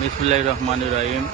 বিসমিল্লাহির রহমানির রহিম।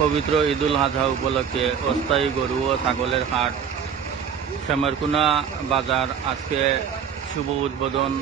পবিত্র ঈদুল আজহা উপলক্ষে অস্থায়ী গরু ও ছাগলের হাট শ্যামারকুনা বাজার আজকে শুভ উদ্বোধন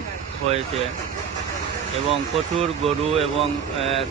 হয়েছে এবং প্রচুর গরু এবং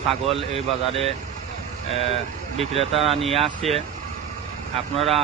ছাগল এই বাজারে বিক্রেতারা নিয়ে আসছে। আপনারা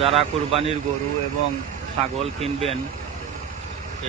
যারা কুরবানির গরু এবং ছাগল কিনবেন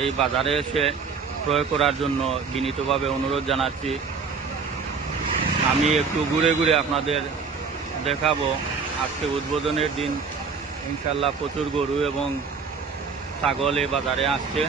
এই বাজারে এসে ক্রয় করার জন্য বিনীতভাবে অনুরোধ জানাচ্ছি। আমি একটু ঘুরে ঘুরে আপনাদের দেখাবো। আজকে উদ্বোধনের দিন, ইনশাল্লাহ প্রচুর গরু এবং ছাগল এই বাজারে আসছে।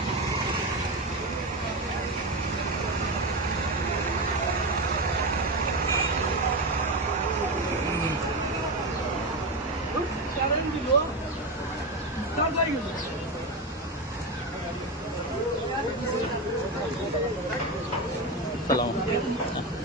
সালাম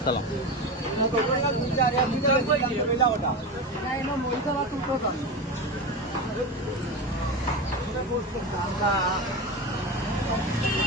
সালাম।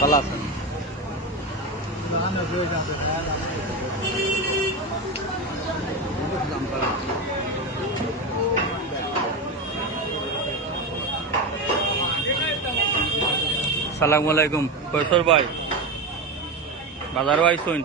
ভালো আছেন? সালামু আলাইকুম কৈশোর ভাই, বাজার ভাই শুন।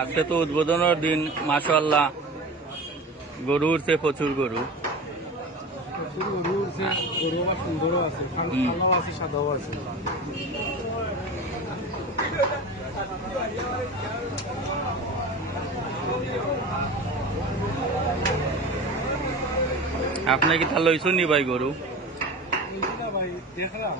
আজকে তো উদ্বোধনের দিন, মাশাআল্লাহ গরু উঠছে, প্রচুর গরু। আপনি কি তার লইছুন নি ভাই গরু?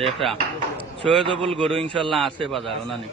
দেখা সৈয়দবুল গরু ইনশাল্লাহ আছে বাজার, ওনানি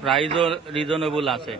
প্রাইজও রিজনেবল আছে।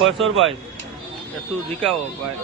কৈশোর ভাই একটু দিকাও ভাই,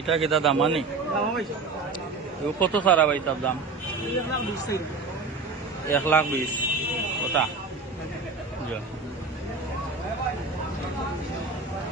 এটা কেটা দাম আনি কত সারা ভাই? তার দাম 1,20,000 ওটা।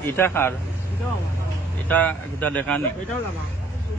এটা কার? এটা কিটা দেখা নি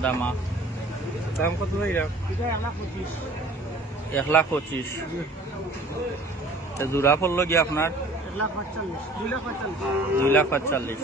দামা? দাম কত? 1,25,000। জোড়া পড়লো কি আপনার? 2,45,000।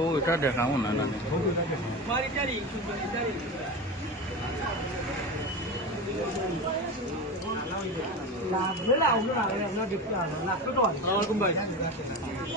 ও এটা দেখাও না না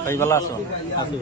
ভাই ভালো আছো? আছি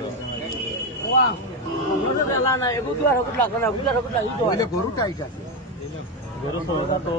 গরু তো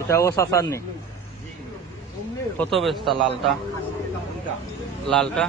এটা ও চাচার নি? কত বেচতা লালটা? লালটা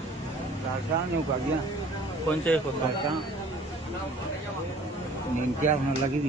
পঞ্চাশ কত? আপনার লাগে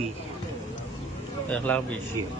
1,20,000।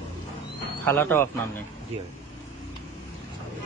খালাটাও আপনার নেই?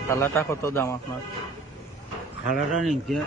খালাটা কত দাম আপনার? খালাটা নিচে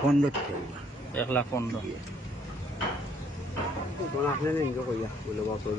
15,000। 1,15,000। আপনি নিয়ে কইয়া বলে বছর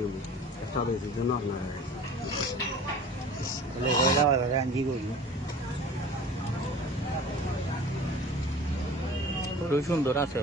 একটা বেশির জন্য আপনারা আঞ্জি করি খুবই সুন্দর আছে।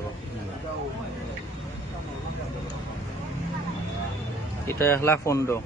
এটা 1,15,000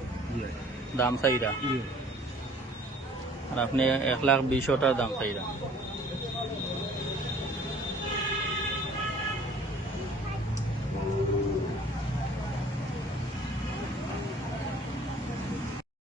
দাম চাইরা। আর আপনি 1,20,000 দাম চাইরা।